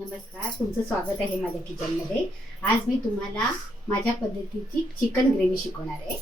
नमस्कार, तुमचं स्वागत आहे माझ्या किचनमध्ये. आज मी तुम्हाला माझ्या पद्धतीची चिकन ग्रेव्ही शिकवणार आहे.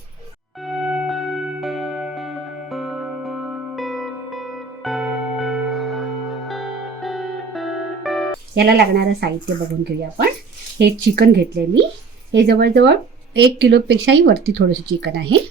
याला लागणारं साहित्य बघून घेऊया आपण. हे चिकन घेतले मी. हे जवळजवळ 1 किलोपेक्षाही वरती थोडंसं चिकन आहे.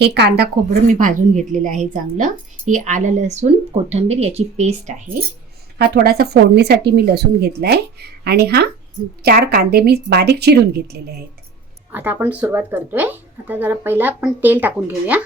हे कांदा खोबरं मी भाजून घेतलेलं आहे चांगलं. हे आलं लसूण कोथिंबीर याची पेस्ट आहे. हा थोडासा फोडणीसाठी मी लसूण घेतला आहे आणि हा 4 कांदे मी बारीक चिरून घेतलेले आहेत. आता आपण सुरुवात करतोय. आता जरा पहिला आपण तेल टाकून घेऊया.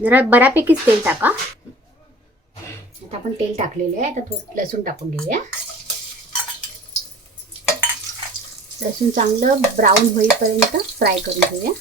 जरा बऱ्यापैकीच तेल टाका. आता आपण तेल टाकलेलं आहे. आता थोडं लसूण टाकून घेऊया. लसूण चांगलं ब्राऊन होईपर्यंत फ्राय करून घेऊया.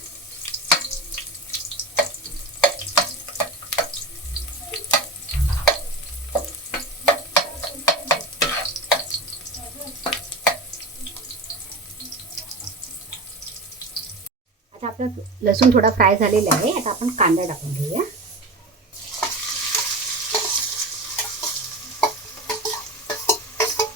आता आपला लसूण थोडा फ्राय झालेला आहे. आता आपण कांदा टाकून घेऊया.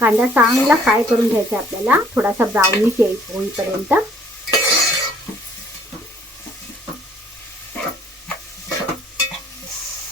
कांदा चांगला फ्राय करून घ्यायचा आपल्याला, थोडासा ब्राउनिश होईपर्यंत.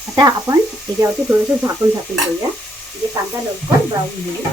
आता आपण याच्यावरती थोडंसं झाकून घेऊया, म्हणजे कांदा लवकर ब्राऊन होईल.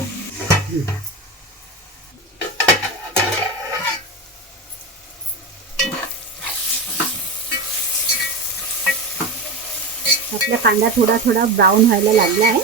आपला कांदा थोडा ब्राऊन व्हायला लागला आहे.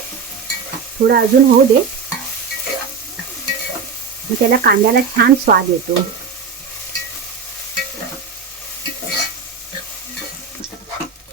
थोडा अजून होऊ दे, मग त्याला कांद्याला छान स्वाद येतो.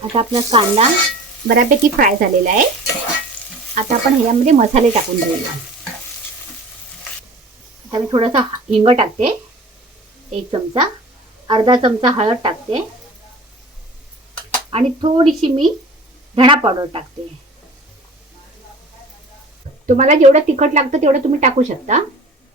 आता आपला कांदा बऱ्यापैकी फ्राय झालेला आहे. आता आपण ह्यामध्ये मसाले टाकून घेऊया. आता मी थोडासा हिंग टाकते, 1 चमचा. अर्धा चमचा हळद टाकते आणि थोडीशी मी धणा पावडर टाकते. तुम्हाला जेवढं तिखट लागतं तेवढं तुम्ही टाकू शकता.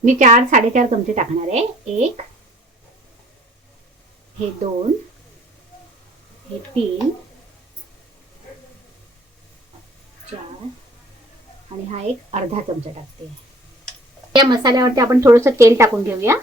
मी 4-4.5 चमचे टाकणार आहे. 1, हे 2, हे 3, 4 आणि हा एक अर्धा चमचा टाकते. या मसाल्यावरती आपण थोडंसं तेल टाकून घेऊया.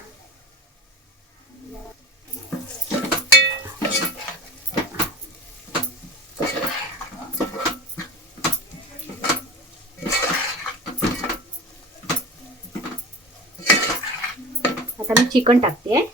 आता मी चिकन टाकते.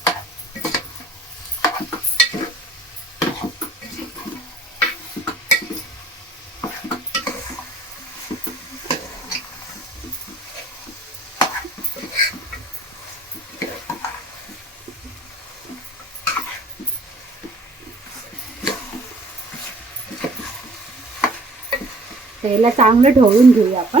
त्याला चांगलं ढवळून घेऊया आपण.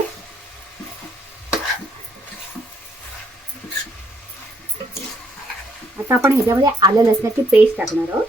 आता आपण ह्याच्यामध्ये आलं लसणाची पेस्ट टाकणार आहोत.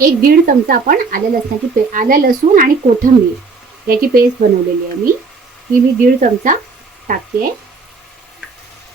1-1.5 चमचा आपण आलं लसूण आणि कोथिंबीर याची पेस्ट बनवलेली आहे मी. ही मी 1.5 चमचा टाकते.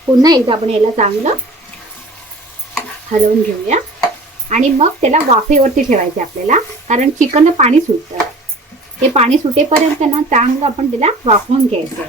पुन्हा एकदा आपण याला चांगलं हलवून घेऊया आणि मग त्याला वाफेवरती ठेवायचे आपल्याला, कारण चिकनला पाणी सुटतं. ते पाणी सुटेपर्यंत ना चांगलं आपण त्याला वाफवून घ्यायचं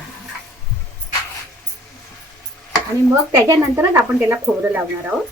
आणि मग त्याच्यानंतरच आपण त्याला खोबरं लावणार आहोत.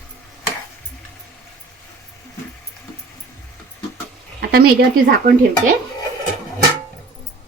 आता मी याच्यावरती झाकण ठेवते.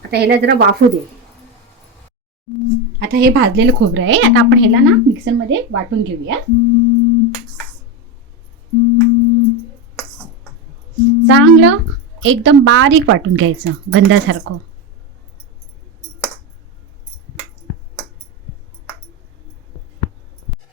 आता ह्याला जरा वाफू दे. आता हे भाजलेलं खोबरं आहे. आता आपण ह्याला ना मिक्सरमध्ये वाटून घेऊया. चांगलं एकदम बारीक वाटून घ्यायचं, गंधासारखं.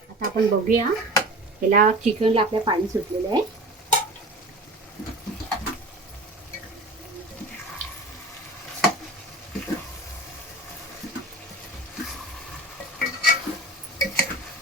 आता आपण बघूया, ह्याला चिकनला आपल्या पाणी सुटलेलं आहे.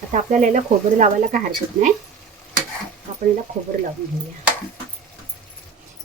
आता आपल्याला याला खोबरं लावायला काय हरकत नाही. आपण याला खोबरं लावून घेऊया.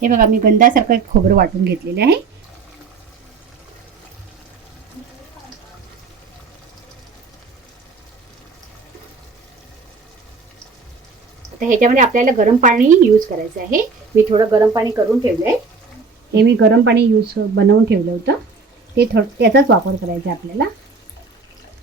हे बघा, मी गंधासारखं एक खोबरं वाटून घेतलेले आहे. आता ह्याच्यामध्ये आपल्याला गरम पाणी यूज करायचं आहे. मी थोडं गरम पाणी करून ठेवलं आहे. हे मी गरम पाणी बनवून ठेवलं होतं. ते त्याचाच वापर करायचा आपल्याला.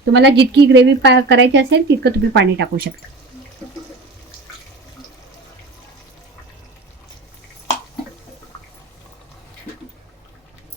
तुम्हाला जितकी ग्रेव्ही करायची असेल तितकं तुम्ही पाणी टाकू शकता.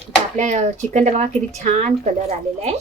आता आपल्या चिकनला बघा किती छान कलर आलेला आहे.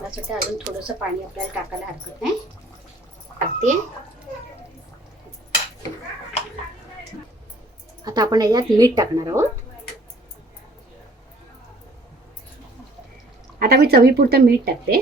त्यासाठी अजून थोडंसं पाणी आपल्याला टाकायला हरकत नाही. टाकते. आता आपण याच्यात मीठ टाकणार आहोत. आता मी चवीपुरतं मीठ टाकते.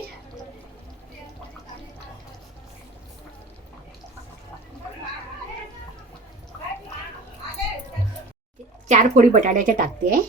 चार फोडी बटाट्याच्या टाकते.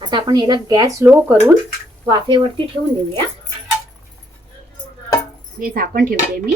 आता आपण याला गॅस स्लो करून वाफेवरती ठेवून देऊया. हे झाकण ठेवते मी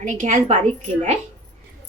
आणि गॅस बारीक केलाय.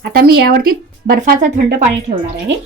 आता मी यावरती बर्फाचं थंड पाणी ठेवणार आहे.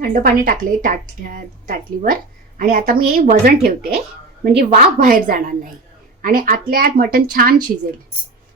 थंड पाणी टाकले ताटलीवर आणि आता मी वजन ठेवते म्हणजे वाफ बाहेर जाणार नाही आणि आतल्या आत मटण छान शिजेल.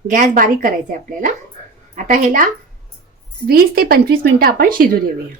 गॅस बारीक करायचा आहे आपल्याला. आता ह्याला 20 ते 25 मिनिटं आपण शिजू देऊया.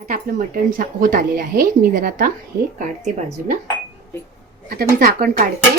आता आपलं मटण होत आलेलं आहे. मी जरा आता हे काढते बाजूला. आता मी झाकण काढते.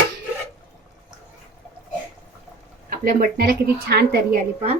आपल्या मटणाला किती छान तरी आली पहा.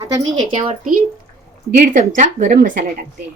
आता मी ह्याच्यावरती 1.5 चमचा गरम मसाला टाकते.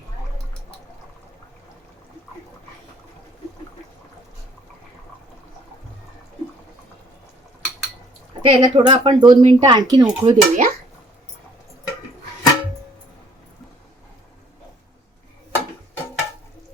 आता याला थोडं आपण 2 मिनिटं आणखी उकळू देऊया.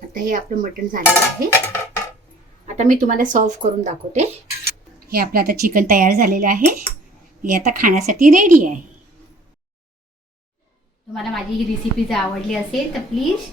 आता हे आपलं मटण झालेलं आहे. आता मी तुम्हाला सर्व करून दाखवते. हे आपलं आता चिकन तयार झालेलं आहे. हे आता खाण्यासाठी रेडी आहे. तुम्हाला माझी ही रेसिपी जर आवडली असेल तर प्लीज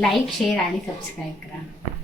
लाईक, शेअर आणि सबस्क्राईब करा.